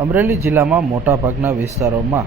અમરેલી જિલ્લામાં મોટાભાગના વિસ્તારોમાં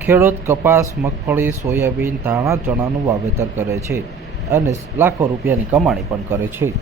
ખેડૂત કપાસ, મગફળી, સોયાબીન, ધાણા, ચણાનું વાવેતર કરે છે અને લાખો રૂપિયાની કમાણી પણ કરે છે.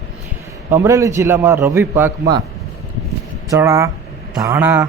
અમરેલી જિલ્લામાં રવિ પાકમાં ચણા, ધાણા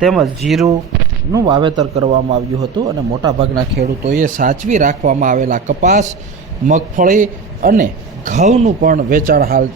તેમજ જીરુંનું વાવેતર કરવામાં આવ્યું હતું અને મોટાભાગના ખેડૂતોએ સાચવી રાખવામાં આવેલા કપાસ, મગફળી અને ઘઉંનું પણ વેચાણ હાલ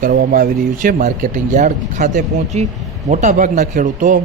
કરવામાં આવી રહ્યું છે. માર્કેટિંગ યાર્ડ ખાતે પહોંચી મોટાભાગના ખેડૂતો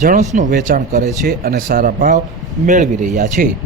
જણસનું વેચાણ કરે છે અને સારા ભાવ મેળવી રહ્યા છે.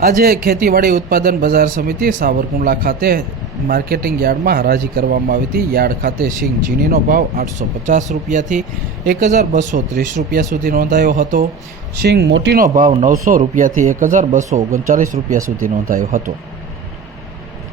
આજે ખેતીવાડી ઉત્પાદન બજાર સમિતિ સાવરકુંડલા ખાતે માર્કેટિંગ યાર્ડમાં હરાજી કરવામાં આવી હતી. યાર્ડ ખાતે સિંગ ઝીણીનો ભાવ 850 રૂપિયાથી 1230 રૂપિયા સુધી નોંધાયો હતો. સિંગ મોટીનો ભાવ 900 રૂપિયાથી 1239 રૂપિયા સુધી નોંધાયો હતો.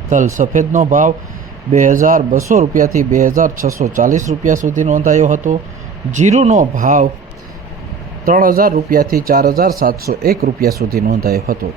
તલ સફેદનો ભાવ 2200 રૂપિયાથી 2640 રૂપિયા સુધી નોંધાયો હતો. જીરુનો ભાવ 3000 રૂપિયાથી 4701 રૂપિયા સુધી નોંધાયો હતો.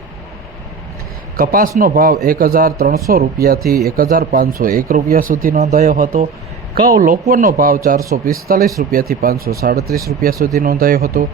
કપાસનો ભાવ 1300 રૂપિયાથી 1501 રૂપિયા સુધી નોંધાયો હતો. ઘઉં લોકવનનો ભાવ 445 રૂપિયાથી 537 રૂપિયા સુધી નોંધાયો હતો.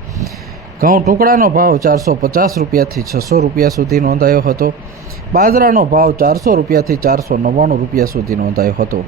ઘઉં ટુકડાનો ભાવ 450 રૂપિયાથી 600 રૂપિયા સુધી નોંધાયો હતો. બાજરાનો ભાવ 400 રૂપિયાથી 499 રૂપિયા સુધી નોંધાયો હતો.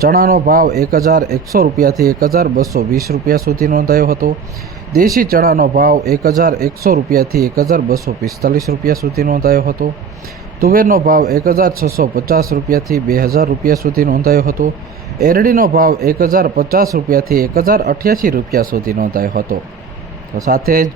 ચણાનો ભાવ 1100 રૂપિયાથી 1220 રૂપિયા સુધી નોંધાયો હતો. દેશી ચણાનો ભાવ 1100 રૂપિયાથી 1245 રૂપિયા સુધી નોંધાયો હતો. તુવેરનો ભાવ 1650 રૂપિયાથી 2000 રૂપિયા સુધી નોંધાયો હતો. એરડીનો ભાવ 1050 રૂપિયાથી 1088 રૂપિયા સુધી નોંધાયો હતો. સાથે જ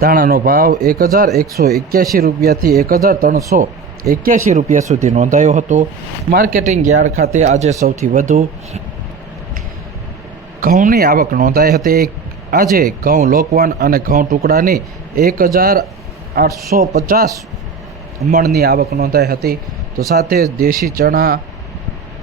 ધાણાનો ભાવ 1181 રૂપિયાથી 1381 રૂપિયા સુધી નોંધાયો હતો. માર્કેટિંગ યાર્ડ ખાતે આજે સૌથી વધુ ઘઉંની આવક નોંધાઈ હતી. આજે ઘઉં લોકવન અને ઘઉં ટુકડાની 1850 મણની આવક નોંધાઈ હતી. તો સાથે જ દેશી ચણા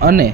અને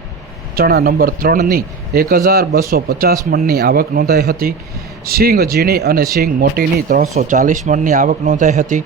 ચણા નંબર 3ની 1250 મણની આવક નોંધાઈ હતી. સિંગ ઝીણી અને સિંગ મોટીની 340 મણની આવક નોંધાઈ હતી.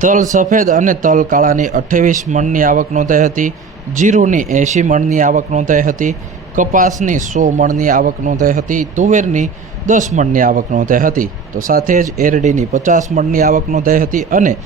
તલ સફેદ અને તલ કાળાની 28 મણની આવક નોંધાઈ હતી. જીરુની 80 મણની આવક નોંધાઈ હતી. કપાસની 100 મણની આવક નોંધાઈ હતી. તુવેરની 10 મણની આવક નોંધાઈ હતી. તો સાથે જ એરડીની 50 મણની આવક નોંધાઈ હતી અને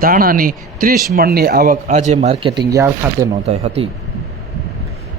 ધાણાની 30 મણની આવક આજે માર્કેટિંગ યાર્ડ ખાતે નોંધાઈ હતી.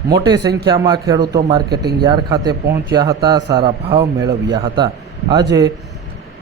મોટી સંખ્યામાં ખેડૂતો માર્કેટિંગ યાર્ડ ખાતે પહોંચ્યા હતા, સારા ભાવ મેળવ્યા હતા. આજે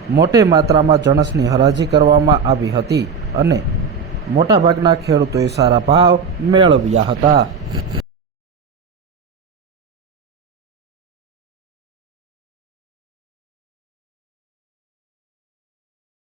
મોટી માત્રામાં જણસની હરાજી કરવામાં આવી હતી અને મોટાભાગના ખેડૂતોએ સારા ભાવ મેળવ્યા હતા.